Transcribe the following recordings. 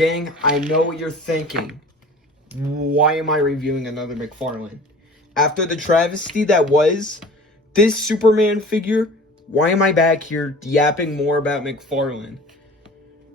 Gang, I know what you're thinking. Why am I reviewing another Mcfarlane? After the travesty that was this Superman figure, why am I back here yapping more about Mcfarlane?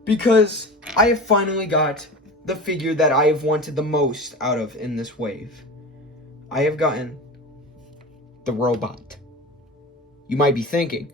Because I have finally got the figure that I have wanted the most out of in this wave. I have gotten the robot. You might be thinking,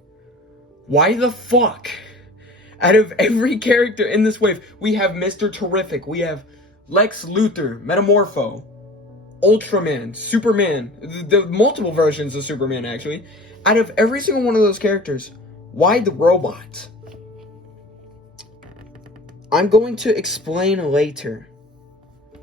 why the fuck? Out of every character in this wave, we have Mr. Terrific, we have Lex Luthor, Metamorpho, Ultraman, Superman, the multiple versions of Superman actually. Out of every single one of those characters, why the robot? I'm going to explain later.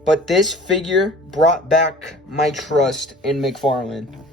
But this figure brought back my trust in Mcfarlane.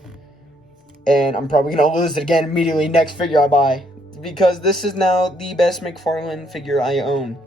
And I'm probably going to lose it again immediately next figure I buy. Because this is now the best Mcfarlane figure I own.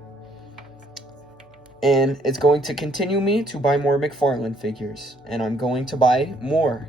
And it's going to continue me to buy more Mcfarlane figures. And I'm going to buy more.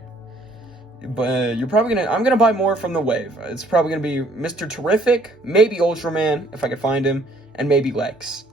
But you're probably going to... I'm going to buy more from the wave. It's probably going to be Mr. Terrific, maybe Ultraman, if I could find him, and maybe Lex.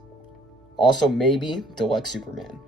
Also, maybe Deluxe Superman.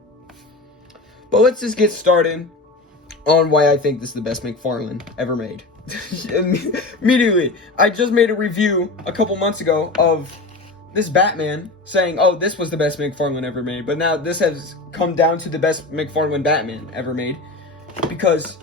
But let's just get started on why I think this is the best Mcfarlane ever made. Immediately, I just made a review a couple months ago of this Batman saying, oh, this was the best Mcfarlane ever made. But now this has come down to the best Mcfarlane Batman ever made. Because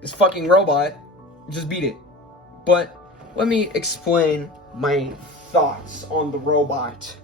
this fucking robot just beat it. But let me explain my thoughts on the robot.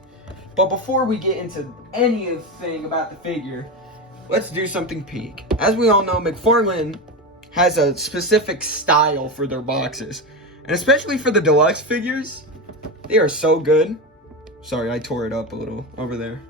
But before we get into anything about the figure, let's do something peak. As we all know, Mcfarlane has a specific style for their boxes. And especially for the deluxe figures, they are so good. Sorry, I tore it up a little over there.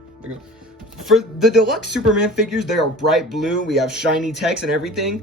For the deluxe Superman figures, they are bright blue. We have shiny text and everything.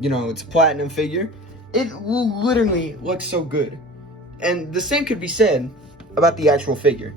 You know, it's a platinum figure. It literally looks so good. And the same could be said about the actual figure.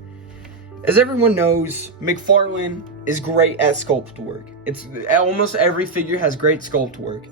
As everyone knows, Mcfarlane is great at sculpt work. It's almost every figure has great sculpt work.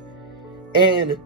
And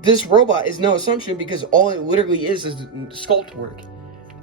this robot is no assumption because all it literally is sculpt work.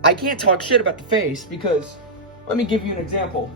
I can't talk shit about the face because, let me give you an example.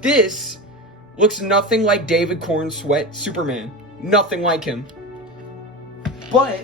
This looks nothing like David Cornsweat Superman. Nothing like him. But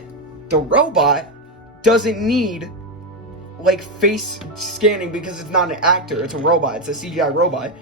the robot doesn't need like face scanning because it's not an actor, it's a robot, it's a CGI robot.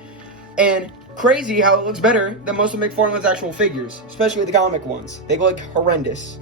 And crazy how it looks better than most of Mcfarlane's actual figures, especially the comic ones. They look horrendous.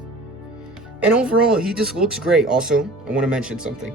And overall, he just looks great. Also, I want to mention something.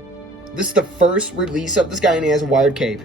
This is the first release of this guy and he has a wired cape.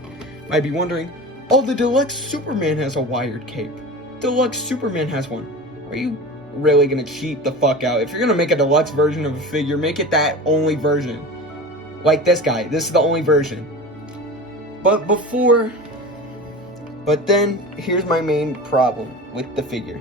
Might be wondering, oh, the Deluxe Superman has a wired cape. Deluxe Superman has one. Are you really gonna cheat the fuck out? If you're gonna make a deluxe version of a figure, make it that only version. Like this guy, this is the only version. But then, here's my main problem with the figure.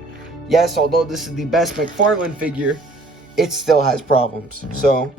Yes, although this is the best Mcfarlane figure, it still has problems. So,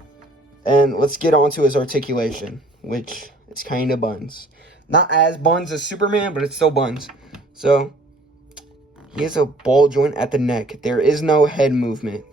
and let's get on to his articulation, which is kind of buns. Not as buns as Superman, but it's still buns. So, he has a ball joint at the neck. There is no head movement.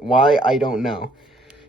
Why? I don't know.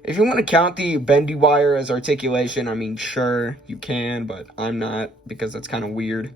If you want to count the bendy wire as articulation, I mean, sure, you can, but I'm not, because that's kind of weird.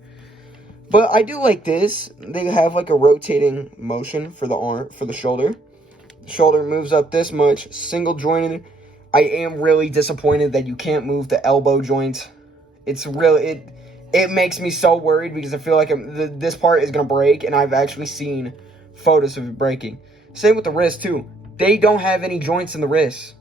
But I do like this. They have like a rotating motion for the arm, for the shoulder. The shoulder moves up this much, single jointed. I am really disappointed that you can't move the elbow joint. It's really, it makes me so worried because I feel like this part is going to break, and I've actually seen photos of it breaking. Same with the wrist, too. They don't have any joints in the wrist.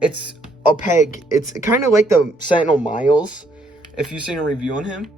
It's a peg. It's kind of like the Sentinel Miles, if you've seen a review on him.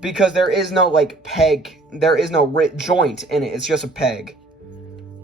Because there is no, like, peg. There is no joint in it. It's just a peg.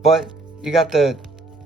But you got the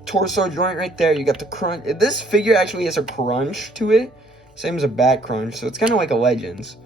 torso joint right there. You got the crunch. This figure actually has a crunch to it. Same as a back crunch. So it's kind of like a Legends.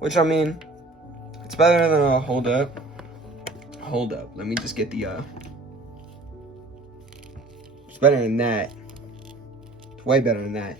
Which, I mean, it's better than a hold up. Hold up. Let me just get the, it's better than that. Way better than that.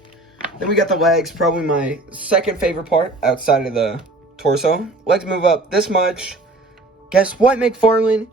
Then we got the legs, probably my second favorite part outside of the torso. Legs move up this much. Guess what, Mcfarlane?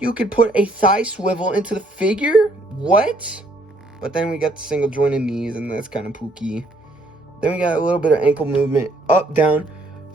You could put a thigh swivel into the figure? What? But then we got the single jointed knees, and that's kind of pooky. Then we got a little bit of ankle movement. Up, down.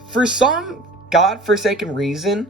For some godforsaken reason,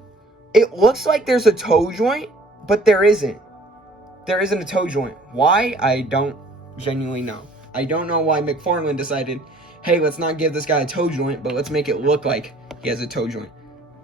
it looks like there's a toe joint, but there isn't. There isn't a toe joint. Why? I don't genuinely know. I don't know why Mcfarlane decided, hey, let's not give this guy a toe joint, but let's make it look like he has a toe joint.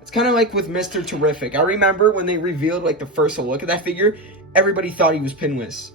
It's kind of like with Mr. Terrific. I remember when they revealed like the first look at that figure, everybody thought he was pinless.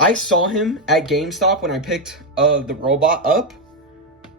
I saw him at GameStop when I picked the robot up,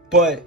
but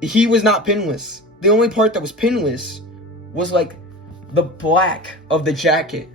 he was not pinless. The only part that was pinless was like the black of the jacket.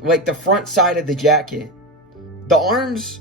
Like the front side of the jacket. The arms,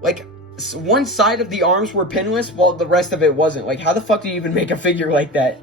like one side of the arms were pinless while the rest of it wasn't. Like how the fuck do you even make a figure like that?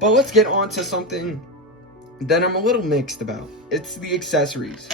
But let's get on to something that I'm a little mixed about. It's the accessories.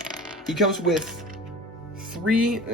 He comes with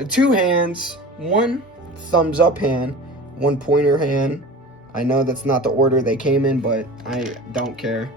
two hands, one thumbs up hand, one pointer hand. I know that's not the order they came in, but I don't care.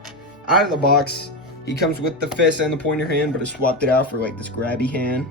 Out of the box, he comes with the fist and the pointer hand, but I swapped it out for like this grabby hand.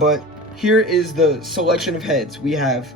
But here is the selection of heads. We have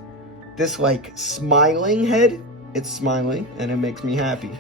this like smiling head. It's smiling and it makes me happy.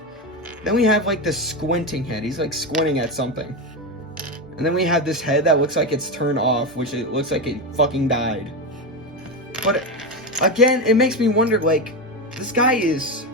Then we have like this squinting head. He's like squinting at something. And then we have this head that looks like it's turned off, which it looks like it fucking died. But again, it makes me wonder, like, this guy is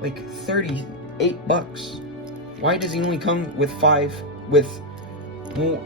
like $38. Why does he only come with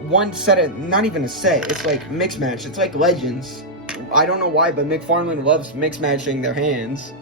one set of, not even a set, it's like mix match, it's like Legends. I don't know why, but Mcfarlane loves mix matching their hands.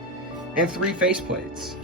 And 3 faceplates.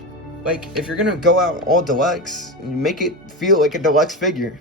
Like, if you're gonna go out all deluxe, make it feel like a deluxe figure.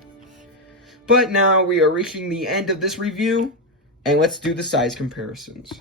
But now we are reaching the end of this review, and let's do the size comparisons.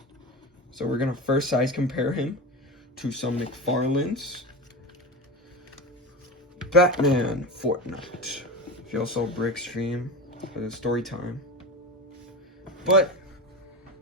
So we're gonna first size compare him to some Mcfarlanes. Batman Fortnite. If you also brick stream for the story time. But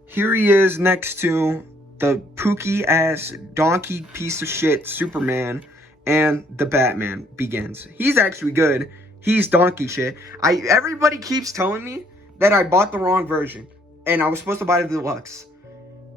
here he is next to the pooky ass donkey piece of shit Superman, and the Batman Begins. He's actually good. He's donkey shit. Everybody keeps telling me that I bought the wrong version and I was supposed to buy the deluxe.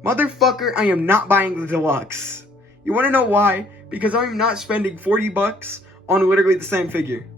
Motherfucker, I am not buying the deluxe. You want to know why? Because I'm not spending $40 on literally the same figure.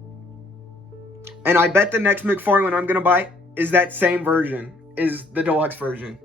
And I bet the next Mcfarlane I'm gonna buy is that same version, is the deluxe version.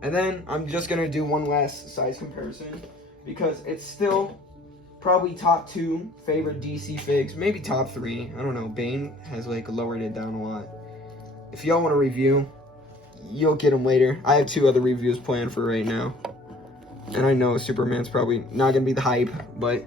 And then I'm just gonna do one last size comparison because it's still probably top 2 favorite DC figs, maybe top 3. I don't know. Bane has like lowered it down a lot. If y'all want to review, you'll get them later. I have 2 other reviews planned for right now, and I know Superman's probably not gonna be the hype, but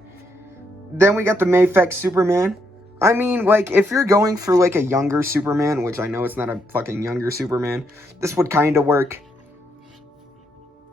then we got the Mayfex Superman. I mean, like, if you're going for like a younger Superman, which I know it's not a fucking younger Superman, this would kind of work.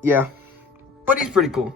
Yeah, but he's pretty cool.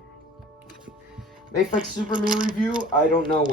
Mayfex Superman review, I don't know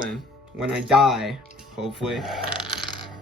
when I die, hopefully.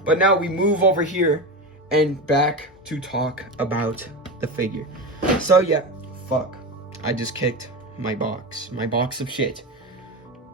But now we move over here and back to talk about the figure. So yeah, fuck, I just kicked my box of shit.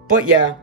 But yeah,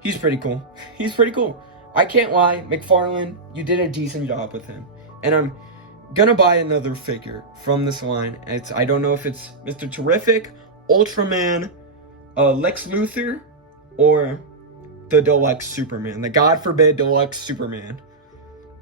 he's pretty cool. He's pretty cool. I can't lie, Mcfarlane, you did a decent job with him. And I'm gonna buy another figure from this line. I don't know if it's Mr. Terrific, Ultraman, Lex Luthor, or the deluxe Superman, the God forbid deluxe Superman.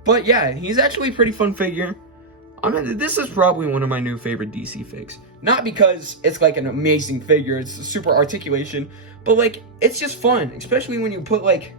But yeah, he's actually a pretty fun figure. This is probably one of my new favorite DC figs. Not because it's like an amazing figure, it's a super articulation, but like, it's just fun, especially when you put like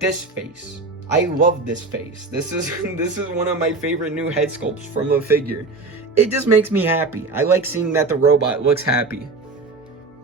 this face. I love this face. This is one of my favorite new head sculpts from a figure. It just makes me happy. I like seeing that the robot looks happy.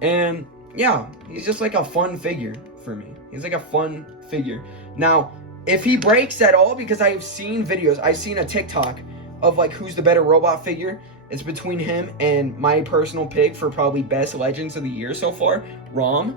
And yeah, he's just like a fun figure for me. He's like a fun figure. Now, if he breaks at all, because I've seen videos, I've seen a TikTok of like who's the better robot figure. It's between him and my personal pick for probably best Legends of the Year so far, Rom.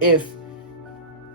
If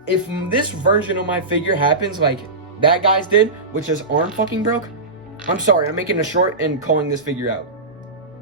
this version of my figure happens like that guy's did, which his arm fucking broke, I'm sorry, I'm making a short and calling this figure out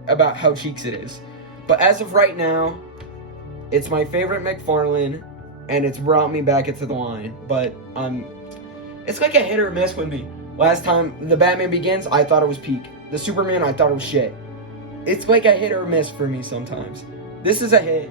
about how cheeks it is. But as of right now, it's my favorite Mcfarlane, and it's brought me back into the line. But it's like a hit or miss with me. Last time, the Batman Begins, I thought it was peak. The Superman, I thought it was shit. It's like a hit or miss for me sometimes. This is a hit.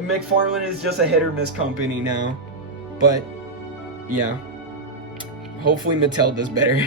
McFarlane is just a hit or miss company now. But, yeah. Hopefully Mattel does better.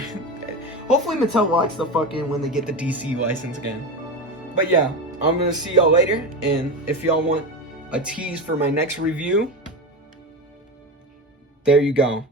Hopefully Mattel locks the fuck in when they get the DC license again. But yeah, I'm gonna see y'all later. And if y'all want a tease for my next review, there you go.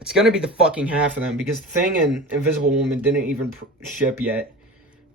It's gonna be the fucking half of them because Thing and Invisible Woman didn't even ship yet.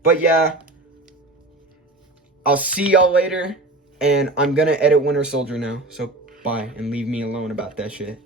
But yeah, I'll see y'all later. And I'm gonna edit Winter Soldier now. So bye and leave me alone about that shit.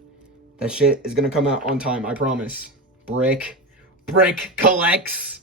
That shit is gonna come out on time, I promise. Brick collects.